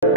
Assalamualaikum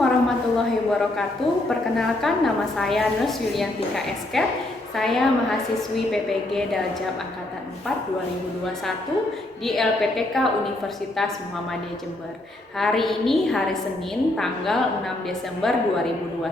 warahmatullahi wabarakatuh. Perkenalkan, nama saya Nus Yuliantika SK. Saya mahasiswi PPG Daljab Angkatan 4 2021 di LPTK Universitas Muhammadiyah Jember. Hari ini hari Senin tanggal 6 Desember 2021.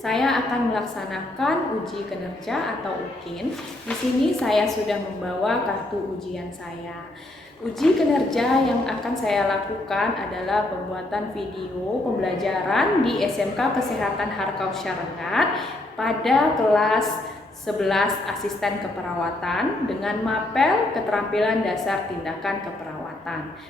Saya akan melaksanakan uji kinerja atau UKIN. Di sini saya sudah membawa kartu ujian saya. Uji kinerja yang akan saya lakukan adalah pembuatan video pembelajaran di SMK Kesehatan Harkaus Syarengat pada kelas 11 Asisten Keperawatan dengan mapel keterampilan dasar tindakan keperawatan.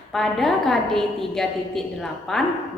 Pada KD 3.8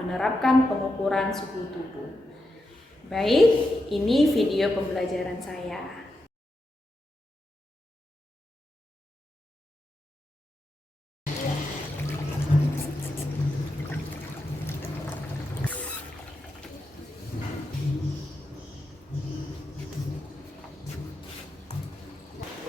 menerapkan pengukuran suhu tubuh. Baik, ini video pembelajaran saya.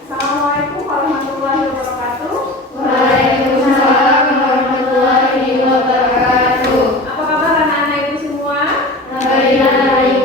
Assalamualaikum warahmatullahi wabarakatuh. Waalaikumsalam warahmatullahi wabarakatuh. Apa kabar anak-anak ibu semua? Baik,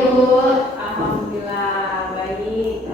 Ibu. Alhamdulillah baik.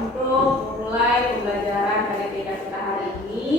Untuk memulai pembelajaran KDTK kita hari ini,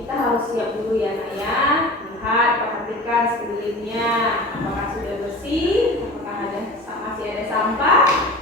kita harus siap dulu ya nak ya. Lihat, perhatikan sekelilingnya. Apakah sudah bersih? Apakah masih ada sampah?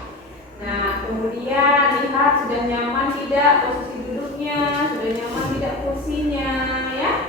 Nah, kemudian lihat sudah nyaman tidak posisi duduknya, sudah nyaman tidak kursinya, ya?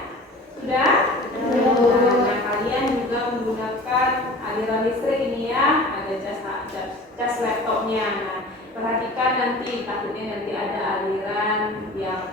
Sudah? Nah, kalian juga menggunakan aliran listrik ini ya, ada cas laptopnya. Nah, perhatikan nanti, takutnya nanti ada aliran yang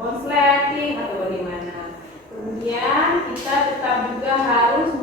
konsleting atau bagaimana. Kemudian kita tetap juga harus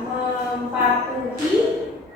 mematuhi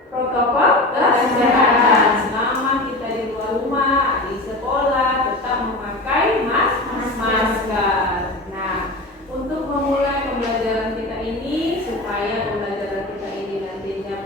protokol kesehatan. Selama kita di luar rumah, di sekolah, tetap memakai masker. Nah, untuk memulai pembelajaran kita ini, supaya pembelajaran kita ini nantinya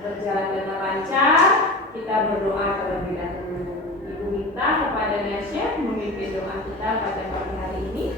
berjalan dengan lancar, kita berdoa terlebih dahulu. Ibu minta kepada Nasya memimpin doa kita pada pagi hari ini.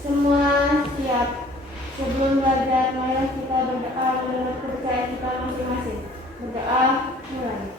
Semua siap. Sebelum belajar, mari kita berdoa menurut kepercayaan kita masing-masing. Berdoa mulai.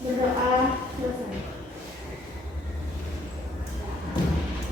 Berdoa selesai.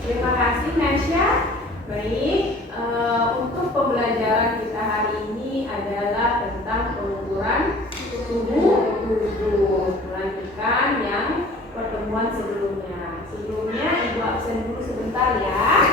Terima kasih Nasya. Baik, untuk pembelajaran kita hari ini adalah tentang pengukuran suhu tubuh. Melanjutkan yang pertemuan sebelumnya. Sebelumnya Ibu absen dulu sebentar ya.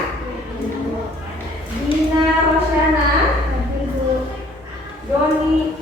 Dina Rosyana, Doni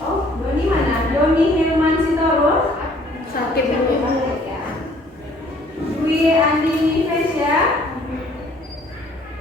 mana? Doni Hilman Sitorus. Sakit Ya. Dwi Andi Fesya,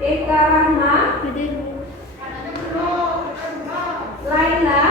Eka Rahma, Laila,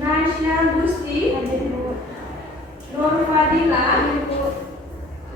Nasya Gusti, Nur Fadila,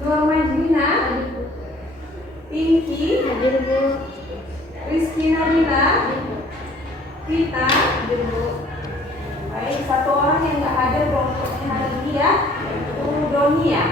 Nur Majlina, Pinky, Rizky Nabila, Vita. Baik, satu orang yang nggak hadir kelompoknya hari ini ya, yaitu Doni ya.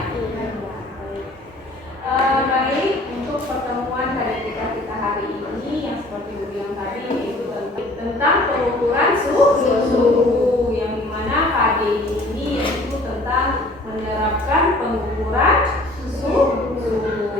Baik, untuk pertemuan KDTK kita hari ini yang seperti Bu bilang tadi itu tentang pengukuran suhu, yang dimana KD ini yaitu tentang menerapkan pengukuran suhu.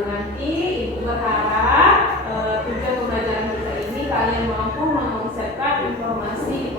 Nanti Ibu berharap tujuan pembelajaran kita ini kalian mampu mengonsepkan informasi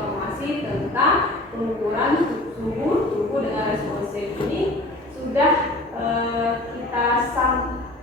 tentang pengukuran suhu tubuh dengan responsif. Ini sudah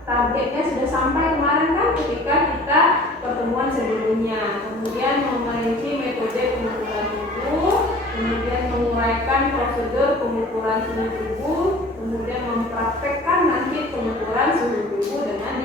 targetnya sudah sampai kemarin kan ketika kita pertemuan sebelumnya. Kemudian memerinci metode pengukuran tubuh, kemudian menguraikan prosedur pengukuran suhu tubuh, kemudian mempraktekkan nanti pengukuran suhu tubuh dengan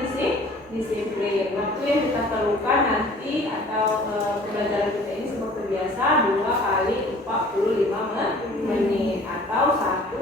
disiplin. Waktu yang kita perlukan nanti atau pembelajaran kita ini seperti biasa 2 kali 45 menit atau 1,5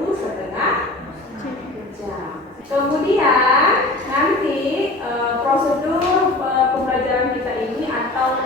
jam. Kemudian nanti prosedur pembelajaran kita ini atau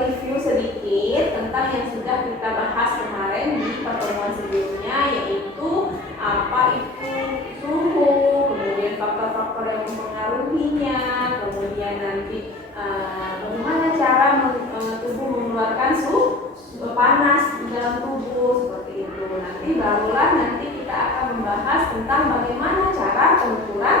nanti kita akan membahas tentang bagaimana cara pengukuran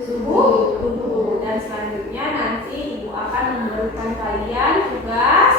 suhu tubuh. Dan selanjutnya nanti Ibu akan memberikan kalian tugas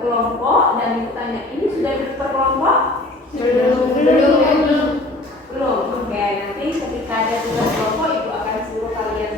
kelompok, dan Ibu tanya, ini sudah berkelompok? Belum. Oke, nanti ketika ada tugas kelompok Ibu akan suruh kalian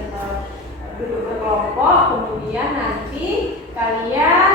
duduk berkelompok, kemudian nanti kalian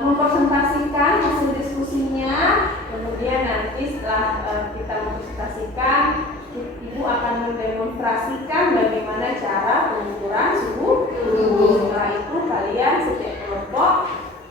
mempresentasikan hasil diskusinya. Kemudian nanti setelah kita mempresentasikan, Ibu akan mendemonstrasikan bagaimana cara pengukuran suhu tubuh. Setelah itu kalian setiap kelompok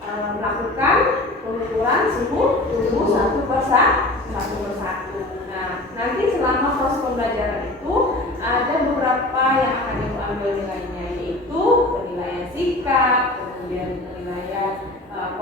melakukan pengukuran suhu tubuh satu persatu. Nah, nanti selama proses pembelajaran itu ada beberapa yang akan Ibu ambil nilainya, yaitu penilaian sikap, kemudian penilaian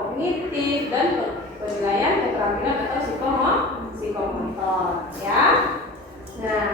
kognitif, dan penilaian keterampilan atau psikomotor, ya. Nah,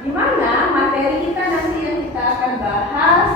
gimana materi kita nanti yang kita akan bahas,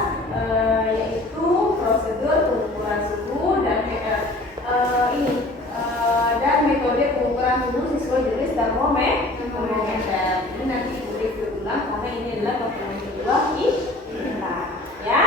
yaitu prosedur pengukuran suhu dan dan metode pengukuran suhu sesuai jenis termometer. Ini nanti Ibu review ulang karena ini adalah pertemuan kedua kita, ya.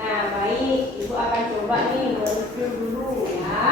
Nah, baik, Ibu akan coba nih review dulu, ya.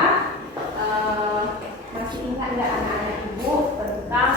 Masih ingat nggak anak-anak Ibu tentang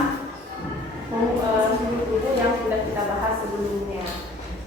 suhu tubuh yang sudah kita bahas sebelumnya?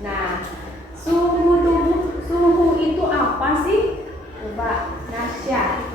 Nah, suhu itu apa sih? Coba Nasya.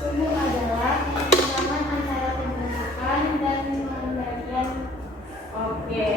Suhu adalah keseimbangan antara pembentukan dan pemberian. Oke,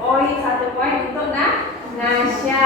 poin 1 poin untuk Nasya.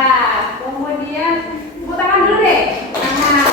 Kemudian Ibu tangan dulu deh. Nah,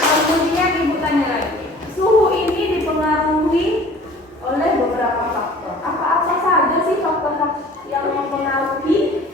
kemudian Ibu tanya lagi. Suhu ini dipengaruhi oleh beberapa faktor. Apa-apa saja sih faktor yang mempengaruhi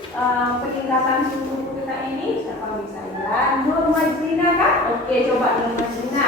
peningkatan suhu kita ini? Siapa bisa ya? Nur Majina kan? Oke, coba Nur Majina.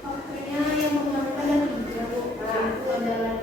Faktornya yang mempengaruhi ada 3, Bu. Itu adalah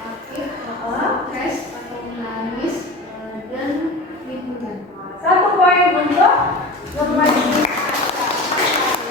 aktif, stres atau menangis, dan lingkungan. 1 poin untuk Nur Majina.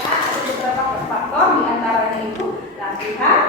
Ada beberapa faktor, diantaranya itu latihan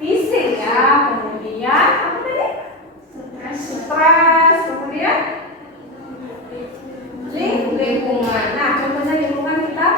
fisik, ya. Kemudian apa tadi? Stres, kemudian lingkungan. Nah, contohnya lingkungan kita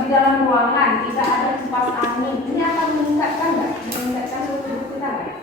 di dalam ruangan tidak ada kipas angin, ini akan meningkatkan nggak? Meningkatkan suhu tubuh kita nggak?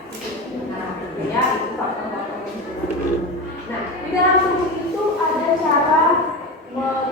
Nah, itu ya, itu faktor-faktor lingkungan. Nah, di dalam tubuh itu ada cara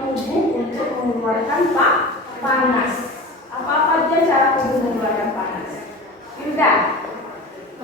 tubuh untuk mengeluarkan panas. Apa aja cara tubuh mengeluarkan panas? Yuda.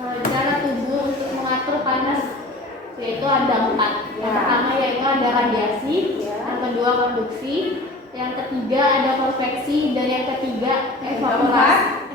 Cara tubuh untuk mengatur panas yaitu ada 4. Yang pertama yaitu ada radiasi, yang kedua konduksi, yang ketiga ada konveksi, dan yang ketiga evaporasi.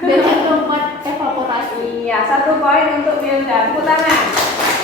Dan yang keempat evaporasi. Iya, 1 poin untuk Wilda. Tepuk tangan.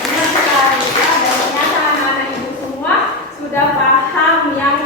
Benar sekali, ya. Dan ternyata anak-anak Ibu semua sudah paham yang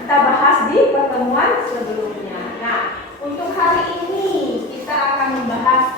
kita bahas di pertemuan sebelumnya. Nah, untuk hari ini kita akan membahas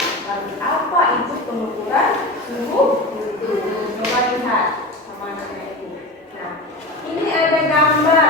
apa itu pengukuran suhu tubuh. Coba lihat sama anak-anak Ibu. Nah, ini ada gambar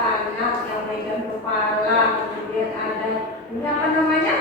anak yang megang kepala, kemudian ada ini apa namanya?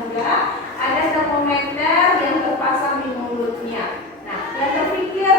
Juga ada termometer yang terpasang di mulutnya. Nah, yang terpikir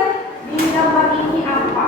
di gambar ini apa?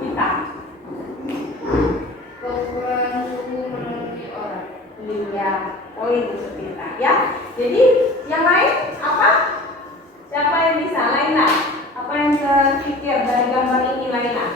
Kita Pengukuran suhu menurut orang. Iya, poin untuk kita, ya. Jadi yang lain apa? Siapa yang bisa? Laila. Apa yang terpikir dari gambar ini, Laila?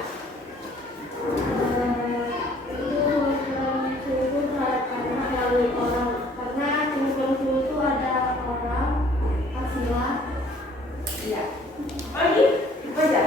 Suhu karena melalui orang, karena pengukuran suhu itu ada orang, hasilnya. Iya. Lagi? Belajar.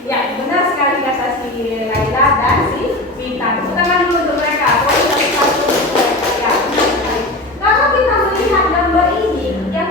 Ya, benar sekali kata si Laila dan si Vita. Tepuk tangan dulu untuk mereka. Poin 1 untuk mereka. Ya, benar sekali. Kalau kita melihat gambar ini, yang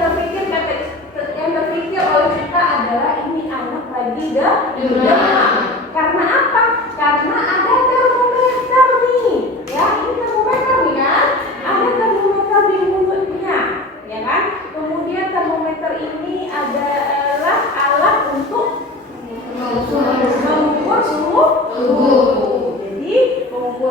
terpikir oleh kita adalah ini anak lagi demam.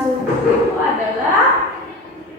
suhu tubuh itu adalah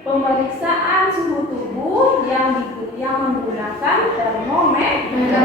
pemeriksaan suhu tubuh yang menggunakan termometer.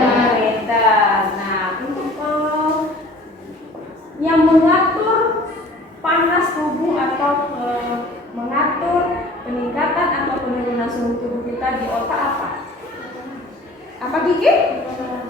Nah, untuk yang mengatur panas tubuh atau mengatur peningkatan atau penurunan suhu tubuh kita di otak apa? Apa Gigi?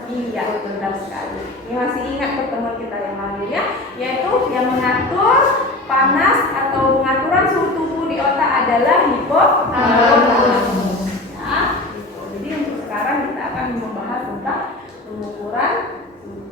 Iya, benar sekali. Ini masih ingat pertemuan kita yang lalu ya, yaitu yang mengatur panas atau pengaturan suhu tubuh di otak adalah hipotalamus. Ya, gitu. Jadi untuk sekarang kita akan membahas tentang pengukuran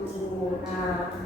suhu tubuh.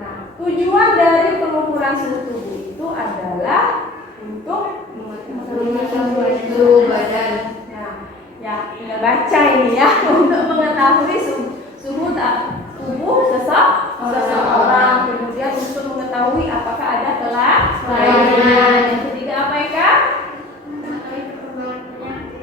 Nah, tujuan dari pengukuran suhu tubuh itu adalah untuk mengetahui suhu badan. Nah, ya tinggal baca ini ya untuk mengetahui suhu tubuh seseorang. Kemudian untuk mengetahui apakah ada kelainan. Yang ketiga apa ya Kak?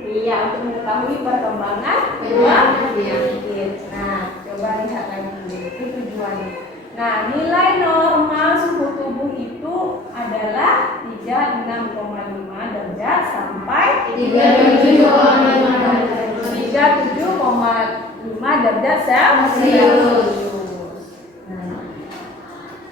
Iya, untuk mengetahui perkembangan penyakit. Nah, coba lihat lagi itu tujuannya. Nah, nilai normal suhu tubuh itu adalah 36,5 derajat sampai 37,5 derajat Celcius. Nah,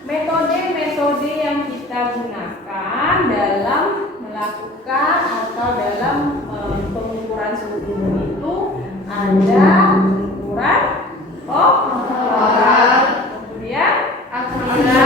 metode-metode yang kita gunakan dalam melakukan atau dalam pengukuran suhu tubuh itu ada pengukuran oral, kemudian aksila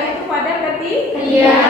itu pada ketiga,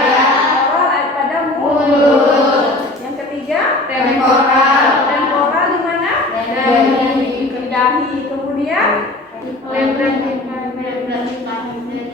oral pada mulut. Yang ketiga temporal di mana? Di dahi. Kemudian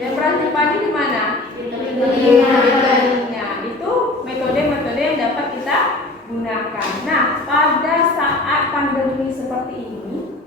membran tipani di mana? Di telinga. Itu metode-metode yang dapat kita gunakan. Nah, pada saat pandemi seperti ini,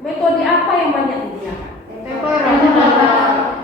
metode apa yang banyak digunakan?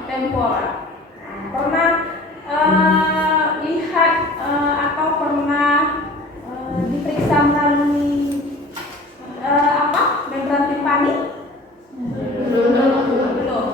Temporal. Pernah lihat atau pernah diperiksa melalui membran tipani?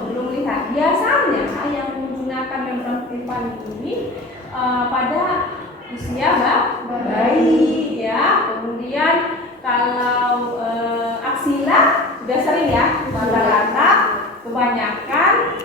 Belum lihat. Biasanya yang menggunakan membran tipani ini pada usia bayi ya. Kemudian kalau aksila sudah sering ya, rata-rata kebanyakan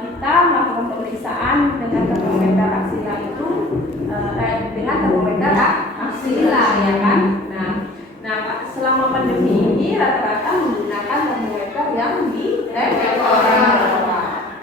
kita melakukan pemeriksaan dengan termometer aksila itu dengan termometer aksila ya kan. Nah, selama pandemi ini rata-rata menggunakan termometer yang di temporal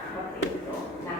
seperti itu. Nah,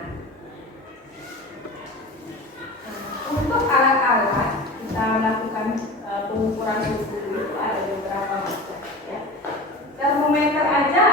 untuk alat-alat kita melakukan pengukuran suhu tubuh itu ada beberapa macam ya. Termometer aja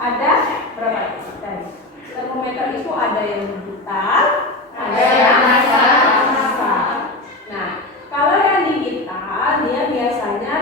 ada berapa tadi? Termometer itu ada yang digital, ada yang massal. Nah, kalau yang digital dia biasanya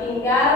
tinggal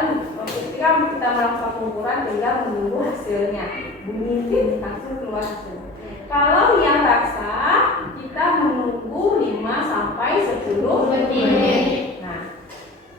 ketika kita melakukan pengukuran tinggal menunggu hasilnya, bunyi tit langsung keluar hasilnya. Kalau yang raksa kita menunggu 5 sampai 10 menit. Nah,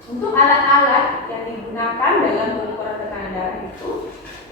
untuk alat-alat yang digunakan dalam pengukuran tekanan darah itu,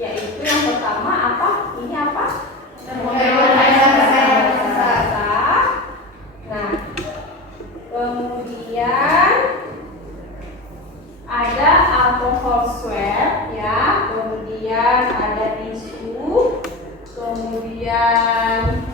yaitu yang pertama apa? Ini apa? Termometer. Nah, kemudian ada alkohol swab ya, kemudian ada tisu, kemudian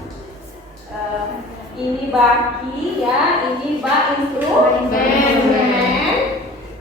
ini baki ya, ini bak instrumen.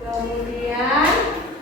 Kemudian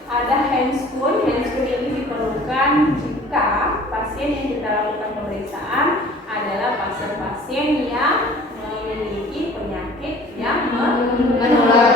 ada handscoon. Handscoon ini diperlukan jika pasien yang kita lakukan pemeriksaan adalah pasien-pasien yang memiliki penyakit yang menular.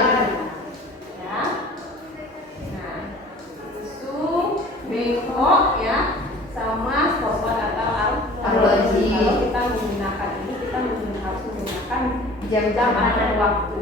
Ya. Nah, tisu, bengkok ya, sama stopwatch atau arloji. Kalau kita menggunakan ini, kita harus menggunakan jam-jam atau waktu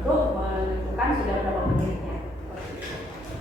untuk menentukan sudah berapa menitnya.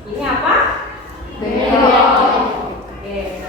Ini apa? Bengkok. Oke,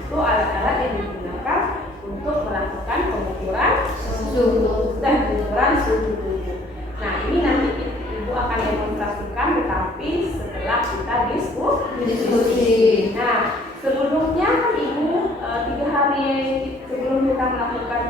itu alat-alat yang digunakan untuk melakukan pengukuran suhu tubuh. Nah, ini nanti Ibu akan demonstrasikan, tetapi setelah kita diskusi. Nah, sebelumnya Ibu 3 hari sebelum kita melakukan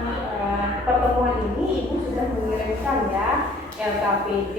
LKPD,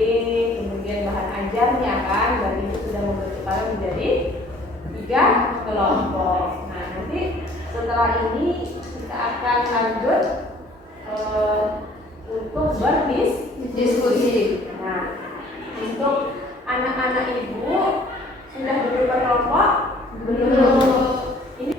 kemudian bahan ajarnya kan, dan itu sudah membentuk kalian menjadi 3 kelompok. Nah, nanti setelah ini kita akan lanjut untuk berdiskusi. Nah, untuk anak-anak ibu sudah duduk per kelompok? Belum.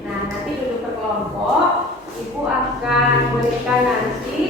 Nah, nanti duduk per kelompok, ibu akan berikan nanti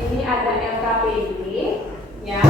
ini ada LKPD ya,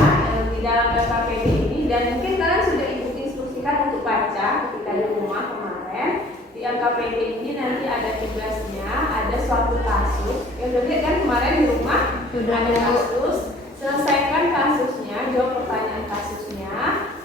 di dalam LKPD ini, dan mungkin kalian sudah ibu instruksikan untuk baca ketika di rumah kemarin. Di LKPD ini nanti ada tugasnya, ada suatu kasus. Ya udah lihat kan kemarin di rumah sudah ada kasus. Selesaikan kasusnya, jawab pertanyaan kasusnya,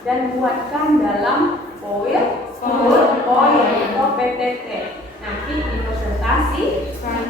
dan buatkan dalam poin atau PTT. Nanti dipresentasikan,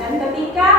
dan ketika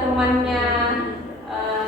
temannya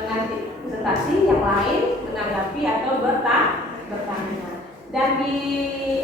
nanti presentasi, yang lain menanggapi atau bertanya. Dan di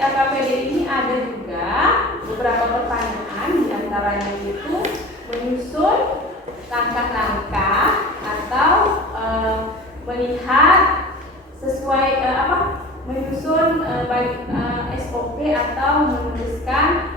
LKPD ini ada juga beberapa pertanyaan, diantaranya itu menyusun langkah-langkah atau melihat sesuai menyusun SOP atau menuliskan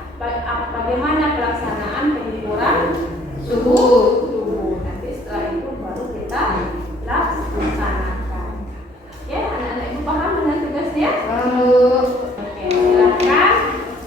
bagaimana pelaksanaan pengukuran suhu tubuh. Nanti setelah itu baru kita laksanakan. Ya, anak-anak ibu paham dengan tugasnya? Oke, silakan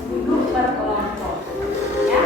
duduk berkelompok. Ya.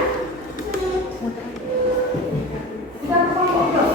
Kita berkelompok belum?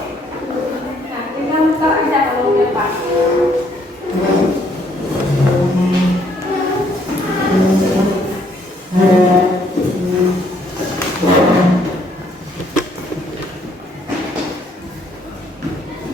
Nah, tinggal buka aja kalau udah pas.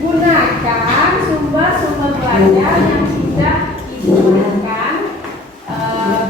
Gunakan sumber-sumber belajar yang sudah digunakan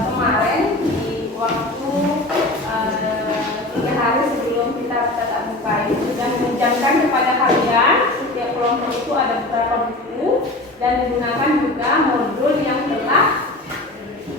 kemarin di waktu 3 hari sebelum kita tatap muka ini, sudah menunjukkan kepada kalian setiap kelompok itu ada beberapa buku, dan digunakan juga modul yang telah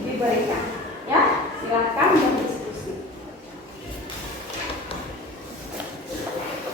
diberikan. Ya, silahkan berdiskusi.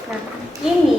Nah, ini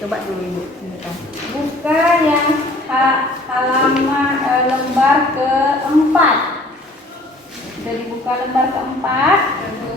coba dulu ibu, buka yang halaman lembar keempat. Sudah dibuka lembar keempat.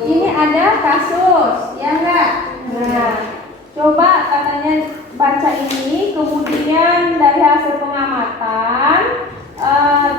Ini ada kasus, ya enggak? Nah, coba katanya baca ini, kemudian dari hasil pengamatan,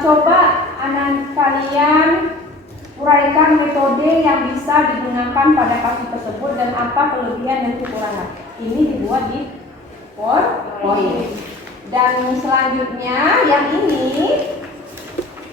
coba anak kalian uraikan metode yang bisa digunakan pada kasus tersebut dan apa kelebihan dan kekurangan. Ini dibuat di PowerPoint. Dan selanjutnya yang ini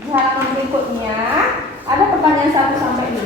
di halaman berikutnya ada pertanyaan 1 sampai 5.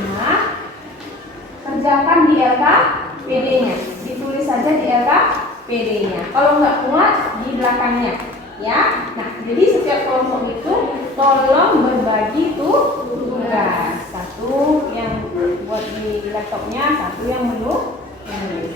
Kerjakan di LKPD-nya. Ditulis saja di LKPD-nya. Kalau nggak kuat di belakangnya, ya. Nah, jadi setiap kelompok itu tolong berbagi tugas. 1 yang buat di laptopnya, 1 yang menulis.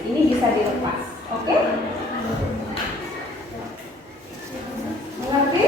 Ini bisa dilepas. Oke? Mengerti?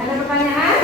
Ada pertanyaan?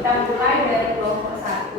Kita mulai dari kelompok 1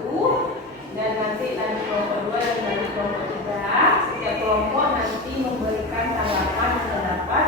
dan nanti lanjut kelompok 2 dan lanjut kelompok 3. Setiap kelompok nanti memberikan tanggapan dan pendapat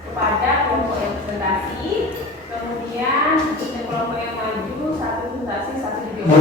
kepada kelompok yang presentasi. Kemudian untuk kelompok yang maju, 1 presentasi, 1 juga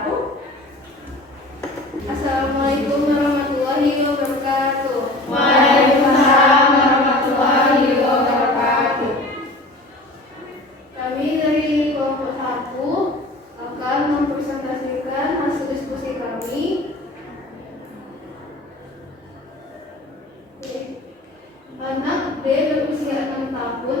D berusia 6 tahun,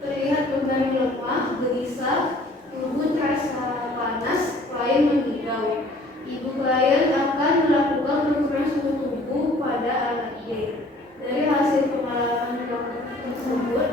terlihat beban lemah, gelisah, tubuh terasa panas, klien mengigau. Ibu klien akan melakukan pengukuran suhu tubuh pada anak D. Dari hasil pengalaman dokter tersebut,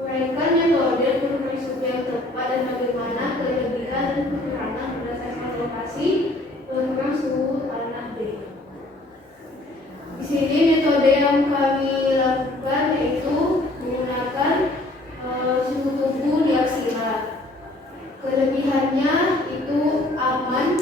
uraikan metode pengukuran suhu yang tepat dan bagaimana kelebihan dan kekurangan berdasarkan lokasi pengukuran suhu anak D. Di sini metode yang kami lakukan yaitu menggunakan suhu tubuh di aksila. Kelebihannya itu aman,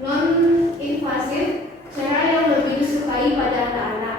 non-invasif, cara yang lebih disukai pada anak-anak.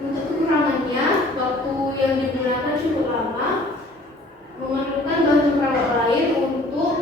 Untuk kekurangannya, waktu yang digunakan cukup lama, memerlukan bantuan perawat lain untuk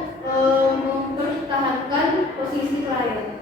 mempertahankan posisi klien.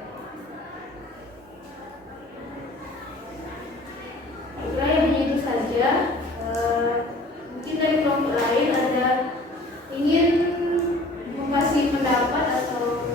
Yang begitu saja. Mungkin dari kelompok lain ada ingin memberi pendapat atau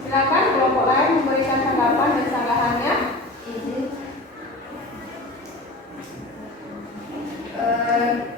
Silakan kelompok lain memberikan tanggapan dan sanggahannya.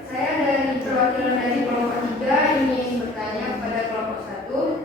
Saya dari perwakilan dari kelompok 3 ingin bertanya kepada kelompok 1.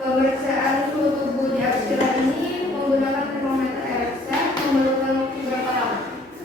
Pemeriksaan suhu tubuh di aksila ini menggunakan termometer RX memerlukan waktu berapa lama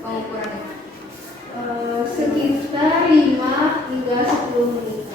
pengukurannya? sekitar 5 hingga 10 menit.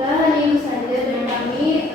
Hanya itu saja dari kami.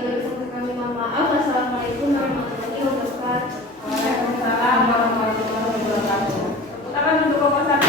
Kami mohon maaf. Assalamualaikum warahmatullahi wabarakatuh. Waalaikumsalam warahmatullahi wabarakatuh. Tepuk tangan untuk kelompok 1.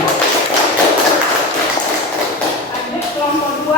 Lanjut kelompok 2.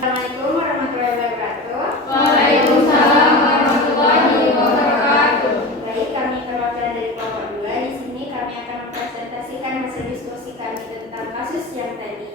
Assalamualaikum warahmatullahi wabarakatuh. Waalaikumsalam warahmatullahi wabarakatuh. Baik, kami perwakilan dari kelompok 2. Di sini kami akan mempresentasikan hasil diskusi kami tentang kasus yang tadi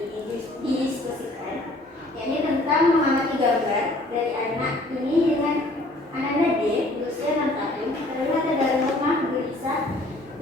didiskusikan, yakni tentang mengamati gambar dari anak ini dengan Ananda D berusia 6 tahun, terlihat ada lemah, gelisah,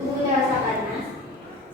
tubuh terasa panas.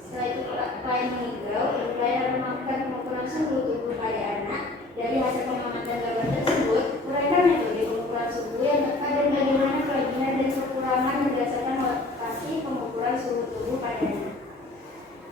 Setelah itu klien mengigau, klien melakukan pengukuran suhu tubuh pada anak. Dari hasil pengamatan gambar tersebut, uraikan metode pengukuran suhu yang tepat dan bagaimana kelebihan dan kekurangan berdasarkan lokasi pengukuran suhu tubuh pada anak.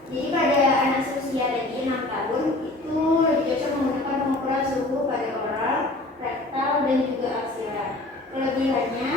Jadi pada anak seusia tadi 6 tahun itu lebih cocok menggunakan pengukuran suhu pada oral, rektal, dan juga aksila. Kelebihannya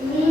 ini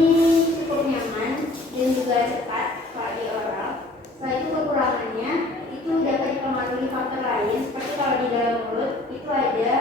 cukup nyaman dan juga cepat kalau di oral. Setelah itu kekurangannya itu dapat dipengaruhi faktor lain seperti kalau di dalam mulut itu ada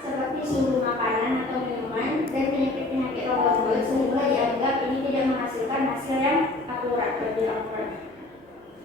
seperti suhu makanan atau minuman dan penyakit-penyakit rongga mulut sehingga dianggap ini tidak menghasilkan hasil yang akurat, lebih akurat.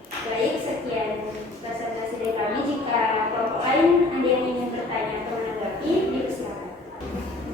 Baik, sekian presentasi dari kami. Jika kelompok lain ada yang ingin bertanya atau menanggapi, dipersilakan.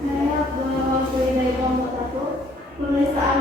Saya dari kelompok 1. Pemeriksaan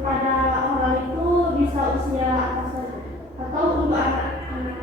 pada oral itu bisa usia apa saja atau untuk anak-anak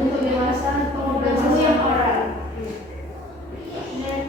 untuk dewasa pengukuran suhu yang oral. Dan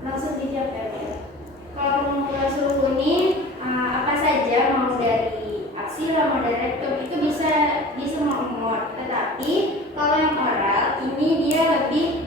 langsung dijawab ya. Kalau pengukuran suhu ini apa saja, mau dari aksila, mau dari rektum, itu bisa di semua umur. Tetapi kalau yang oral ini dia lebih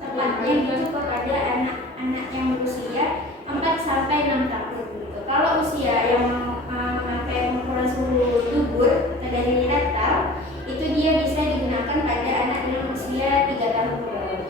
tepatnya itu kepada anak-anak yang berusia 4 sampai 6 tahun gitu. Kalau usia yang memakai pengukuran suhu tubuh dari rektal itu dia bisa digunakan pada anak dengan usia 3 tahun ke bawah.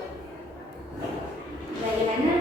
Bagaimana?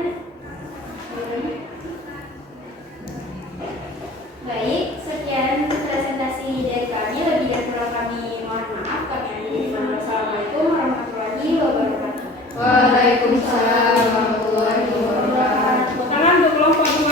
Baik, sekian presentasi dari kami. Lebih dan kurang kami mohon maaf. Kami akhiri. Wassalamualaikum warahmatullahi wabarakatuh. Waalaikumsalam warahmatullahi wabarakatuh. Tepuk tangan untuk kelompok 2.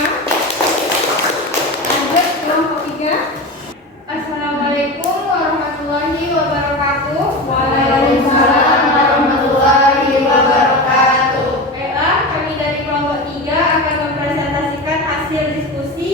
Lanjut kelompok 3. Assalamualaikum warahmatullahi wabarakatuh. Waalaikumsalam warahmatullahi wabarakatuh. Baiklah, kami dari kelompok 3 akan mempresentasikan hasil diskusi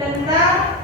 tentang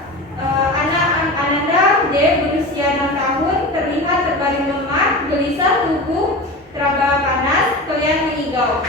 anak Ananda D berusia 6 tahun, terlihat terbaring lemah, gelisah, tubuh teraba panas, klien mengigau.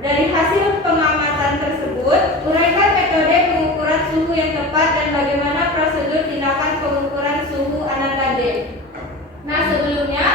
Dari hasil pengamatan tersebut, uraikan metode pengukuran suhu yang tepat dan bagaimana prosedur tindakan pengukuran suhu Ananda D. Nah, sebelumnya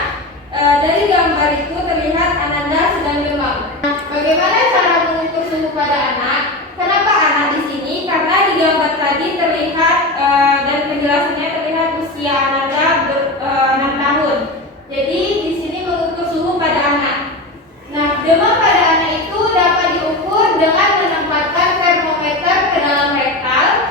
dari gambar itu terlihat Ananda sedang demam. Bagaimana cara mengukur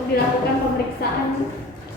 untuk dilakukan pemeriksaan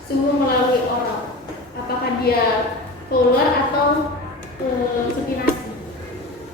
suhu melalui oral. Apakah dia Fowler atau supinasi?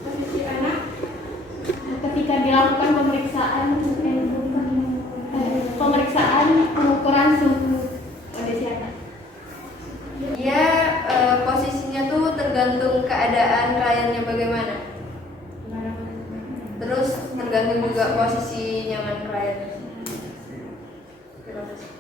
Posisi anak Ketika dilakukan pemeriksaan pengukuran suhu kondisi anak. Dia posisinya tuh tergantung keadaan kliennya bagaimana. Terus tergantung juga posisi nyaman klien.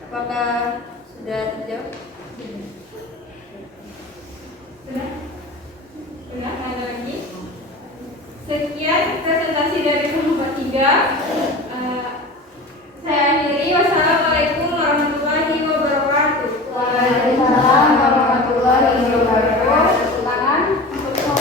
Apakah sudah terjawab? Sudah, ada lagi. Sekian presentasi dari kelompok 3. Saya akhiri. Wassalamualaikum warahmatullahi wabarakatuh. Waalaikumsalam warahmatullahi wabarakatuh. Silakan untuk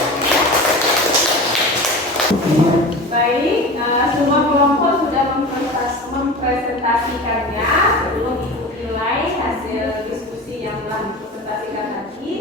baik, semua kelompok sudah mempresentasikannya. Sebelum Ibu nilai hasil diskusi yang telah dipresentasikan tadi,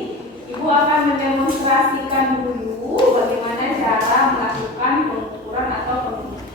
Ibu akan mendemonstrasikan dulu bagaimana cara melakukan pengukuran atau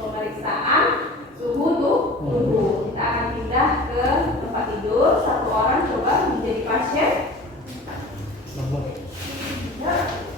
pemeriksaan suhu tubuh. Kita akan pindah ke tempat tidur. Satu orang coba menjadi pasien.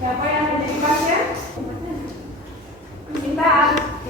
Siapa yang menjadi pasien?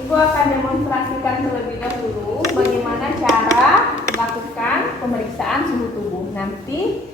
Ibu akan demonstrasikan terlebih dahulu bagaimana cara melakukan pemeriksaan suhu tubuh. Nanti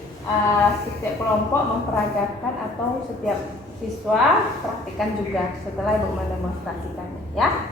setiap kelompok memperagakan atau setiap siswa praktikkan juga setelah Ibu mendemonstrasikannya, ya.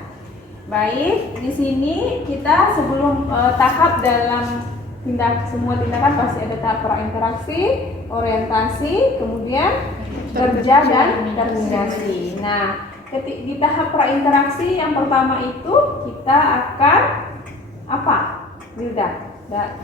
Baik, di sini kita sebelum tahap dalam semua tindakan pasti ada tahap prainteraksi, orientasi, kemudian kerja dan terminasi. Nah, di tahap prainteraksi yang pertama itu kita akan apa, Wilda?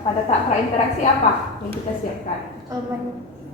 Pada tahap prainteraksi apa yang kita siapkan?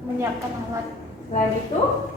Menyiapkan alat. Selain itu,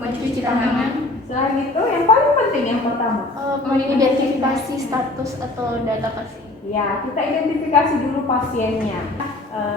Mencuci tangan. selain itu yang paling penting yang pertama, Mengidentifikasi status atau data pasien. ya, kita identifikasi dulu pasiennya.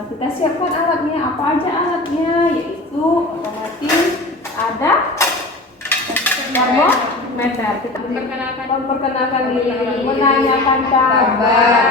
Kita siapkan alatnya, apa aja alatnya, yaitu otomatis ada termometer. Kita memperkenalkan diri, menanyakan kabar,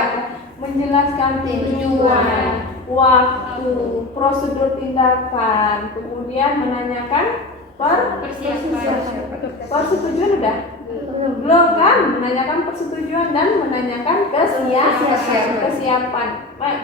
menjelaskan tujuan, waktu, prosedur tindakan, kemudian menanyakan persetujuan udah? Belum kan? Menanyakan persetujuan dan menanyakan kesiapan.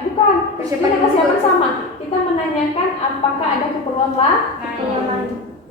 Bukan, kesiapan sama. Kita menanyakan apakah ada keperluan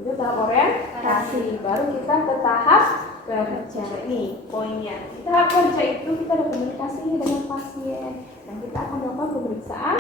itu tahap orientasi. Baru kita ke tahap kerja. Ini poinnya. Di tahap kerja itu kita ada komunikasi dengan pasien dan kita akan melakukan pemeriksaan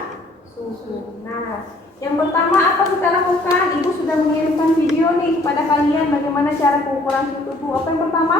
suhu. Nah, yang pertama apa kita lakukan? Ibu sudah mengirimkan video nih kepada kalian bagaimana cara pengukuran suhu tubuh. Apa yang pertama?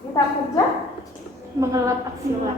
Di tahap kerja Mengelap aksila.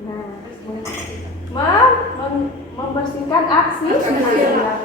Nah, membersihkan aksi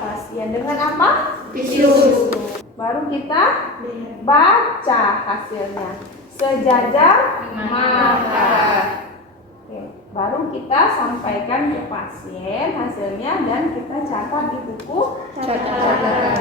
pasien dengan apa? Tisu. Baru kita baca hasilnya sejajar mata. Oke, baru kita sampaikan ke pasien hasilnya dan kita catat di buku catatan.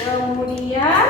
Kemudian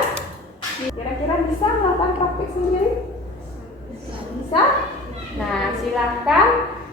kira-kira bisa melakukan praktik sendiri? Bisa? Nah, silahkan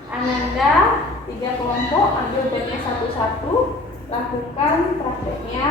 Ananda 3 kelompok ambil bednya satu-satu, lakukan prakteknya.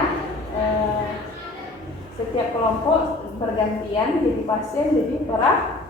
Setiap kelompok bergantian jadi pasien, jadi perawat.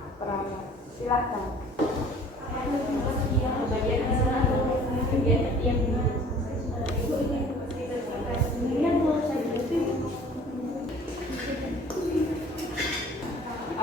Silahkan.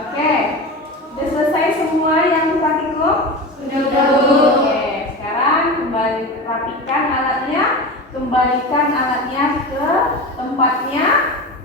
Oke, sudah selesai semua yang praktikum? Sudah. Oke, sekarang kembali rapikan alatnya, kembalikan alatnya ke tempatnya.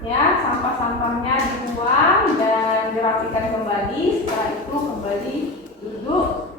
Ya, sampah-sampahnya dibuang dan dirapikan kembali. Setelah itu kembali duduk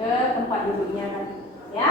ke tempat duduknya tadi. Ya,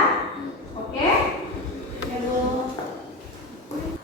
oke? Ya, Bu.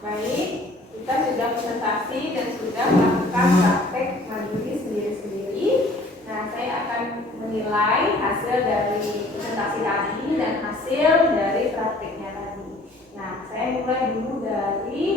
Baik, kita sudah presentasi dan sudah melakukan praktek mandiri sendiri-sendiri. Nah, saya akan menilai hasil dari presentasi tadi dan hasil dari prakteknya tadi. Nah, saya mulai dulu dari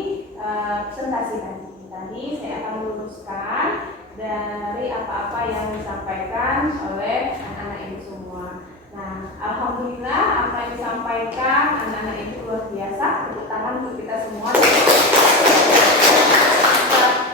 presentasi tadi. Tadi saya akan meluruskan dari apa-apa yang disampaikan oleh anak-anak ini semua. Nah, Nah, alhamdulillah apa yang disampaikan anak-anak itu luar biasa. Tepuk tangan untuk kita semua.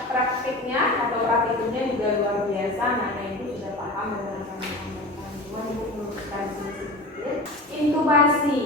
Praktiknya atau praktikumnya juga luar biasa. Anak-anak itu sudah paham dengan apa yang disampaikan. Cuma ibu meluruskan sedikit. Intubasi.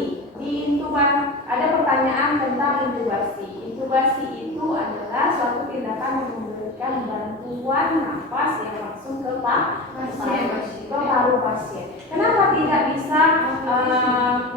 Ada pertanyaan tentang intubasi. Intubasi itu adalah suatu tindakan yang memberikan bantuan nafas yang langsung ke paru pasien. Kenapa tidak bisa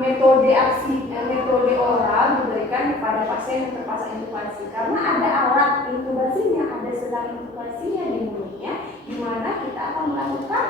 metode oral diberikan kepada pasien yang terpaksa intubasi? Karena ada alat intubasinya, ada selang intubasinya di mulutnya, di mana kita akan melakukan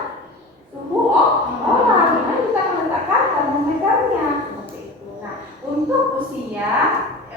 suhu oral, di mana kita meletakkan termometernya seperti itu. Nah, untuk usia,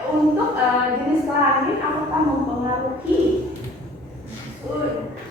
untuk jenis kelamin apakah mempengaruhi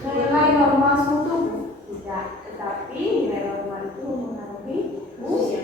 nilai normal suhu tubuh? Tidak, tetapi nilai normal itu mempengaruhi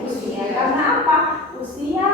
usia. Karena apa? Usia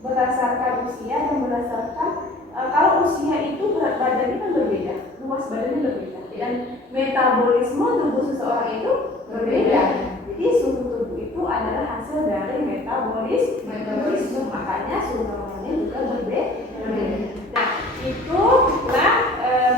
berdasarkan usia dan berdasarkan kalau usia itu berat badannya kan berbeda, luas badannya berbeda, dan metabolisme tubuh seseorang itu berbeda. Jadi suhu tubuh itu adalah hasil dari metabolisme, makanya suhu normalnya juga berbeda. Nah, itulah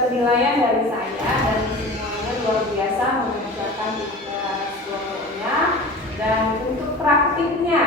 penilaian dari saya, dan semuanya luar biasa mengerjakan tugas kelompoknya. Dan untuk praktiknya,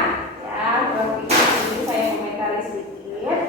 ini saya komentari sedikit.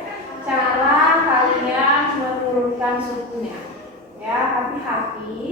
Cara kalian menurunkan suhunya, ya, hati-hati,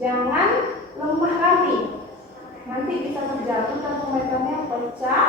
jangan lemah hati. Nanti kita terjatuh, termometernya pecah.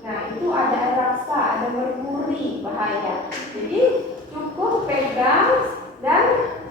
Nah, itu ada air rasa, ada merkuri, bahaya. Jadi cukup pegang dan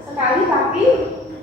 sekali, tapi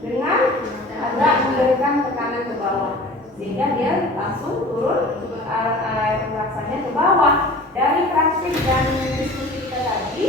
dengan agak memberikan tekanan ke bawah, sehingga dia langsung turun air rasanya ke bawah. Dari praktik dan diskusi kita tadi,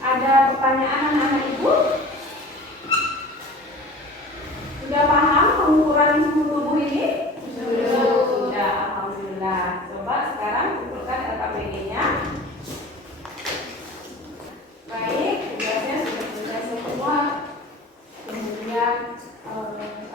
ada pertanyaan anak-anak ibu? Sudah paham pengukuran suhu tubuh ini? Sudah, alhamdulillah. Coba sekarang kumpulkan LKPD-nya. Baik, tugasnya sudah selesai semua. Kemudian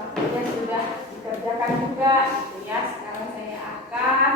akhirnya sudah dikerjakan juga, gitu ya. Sekarang saya akan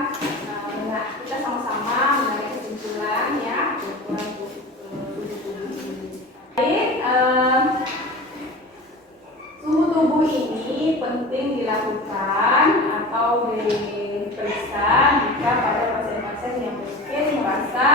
kita sama-sama menarik kesimpulan, ya, kesimpulan tubuh ini. Baik, suhu tubuh ini penting dilakukan atau diperiksa jika pada pasien-pasien yang mungkin merasa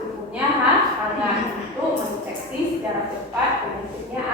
tubuhnya hangat, untuk mendeteksi secara cepat penyakitnya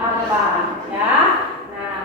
apa, ya. Nah,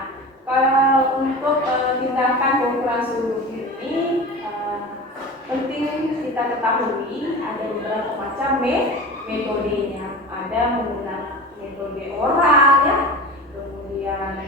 kalau untuk tindakan pengukuran suhu tubuh ini penting kita ketahui ada beberapa macam metodenya. Ada menggunakan metode oral, ya, kemudian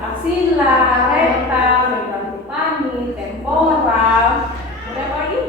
aksila, rektal, membran timpani, temporal, kemudian apa lagi?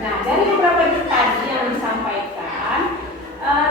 Nah, dari beberapa itu tadi yang disampaikan,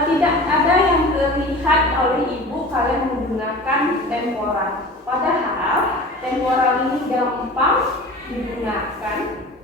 tidak ada yang terlihat oleh ibu kalian menggunakan temporal. Padahal temporal ini gampang digunakan,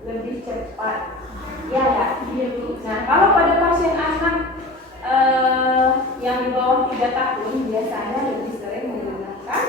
lebih cepat. Ya. Nah, kalau pada pasien anak yang di bawah 3 tahun biasanya lebih sering menggunakan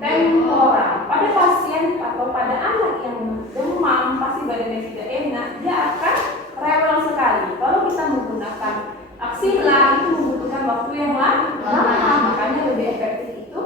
temporal. Pada pasien atau pada anak yang demam, pasti badannya tidak enak, dia akan rewel sekali. Kalau kita menggunakan aksila, itu membutuhkan waktu yang lama, makanya lebih efektif itu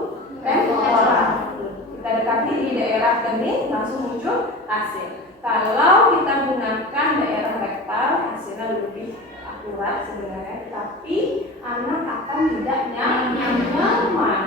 temporal. Kita dekati di daerah kening, langsung muncul hasil. Kalau kita gunakan daerah rektal, hasilnya lebih akurat sebenarnya, tapi anak akan tidak nyaman,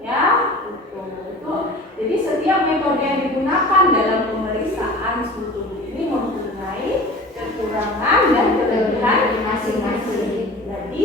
ya, itu. Jadi setiap metode yang digunakan dalam pemeriksaan suhu tubuh ini mempunyai kekurangan dan kelebihan masing-masing. Jadi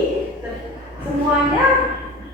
semuanya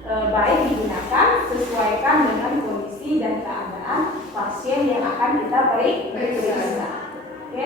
baik digunakan, sesuaikan dengan kondisi dan keadaan pasien yang akan kita periksa. Oke,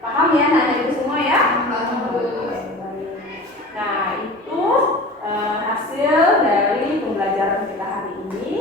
paham ya anak-anak itu semua, ya? Nah, itu hasil dari pembelajaran kita hari ini.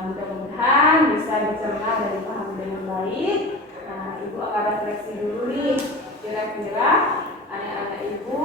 Mudah-mudahan bisa dicerna dan dipahami dengan baik. Nah, ibu akan refleksi dulu nih, kira-kira anak-anak ibu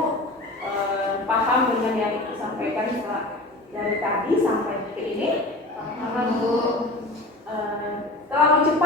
paham dengan yang ibu sampaikan dari tadi sampai detik ini? Paham, Bu. Terlalu cepat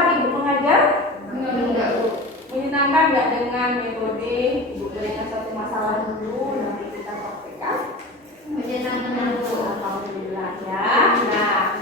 Berkesinangkan nggak dengan metode Ibu berikan satu masalah dulu, nanti kita praktekkan? Menyenangkan. Alhamdulillah ya. Nah,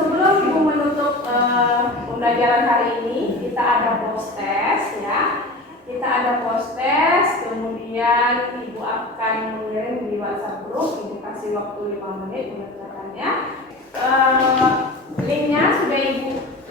sebelum Ibu menutup pembelajaran hari ini, kita ada post test ya. Kita ada post test, kemudian Ibu akan mengirim di WhatsApp group. Ibu kasih waktu 5 menit mengerjakannya.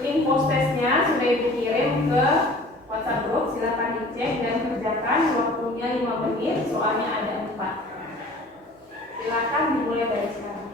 Link post testnya sudah Ibu kirim ke WhatsApp group. Silakan dicek dan kerjakan. Waktunya 5 menit. Soalnya ada 4. Silakan dimulai dari sekarang.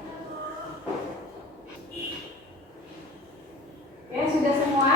Oke, sudah semua?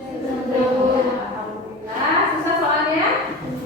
Alhamdulillah. Susah soalnya?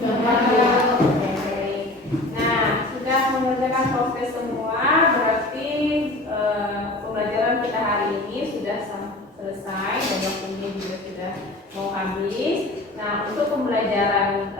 Oke. Nah, sudah mengerjakan proses semua, berarti pembelajaran kita hari ini sudah selesai dan waktunya juga sudah mau habis. Nah, untuk pembelajaran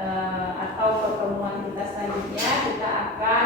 atau pertemuan kita selanjutnya, kita akan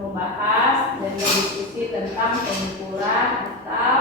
membahas dan berdiskusi tentang pengukuran atau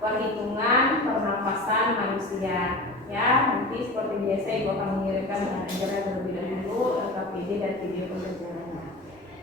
perhitungan pernapasan manusia. Ya, nanti seperti biasa Ibu akan mengirimkan dengan ajaran terlebih dahulu KPD dan video pembelajarannya.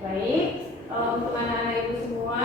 Baik, untuk anak-anak Ibu semua,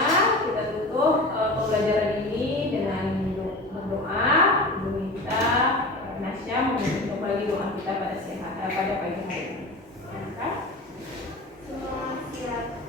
kita tutup pembelajaran ini dengan berdoa. Ibu minta Nasya menutup lagi doa kita pada pagi hari ini. Ya, Semua siap.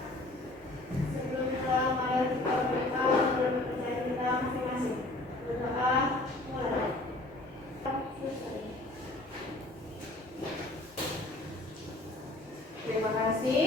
Sebelumnya mari kita berdoa untuk kepercayaan kita masing-masing. Berdoa mulai. Terima kasih.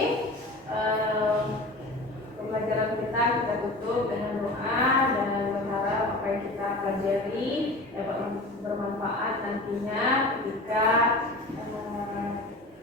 Pembelajaran kita tutup dengan doa dan berharap apa yang kita pelajari dapat bermanfaat nantinya ketika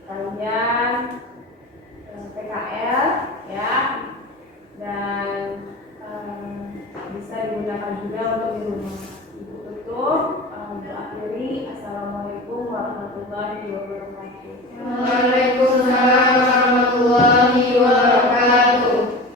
kalian PKL ya, dan bisa digunakan juga untuk di rumah. Ibu tutup.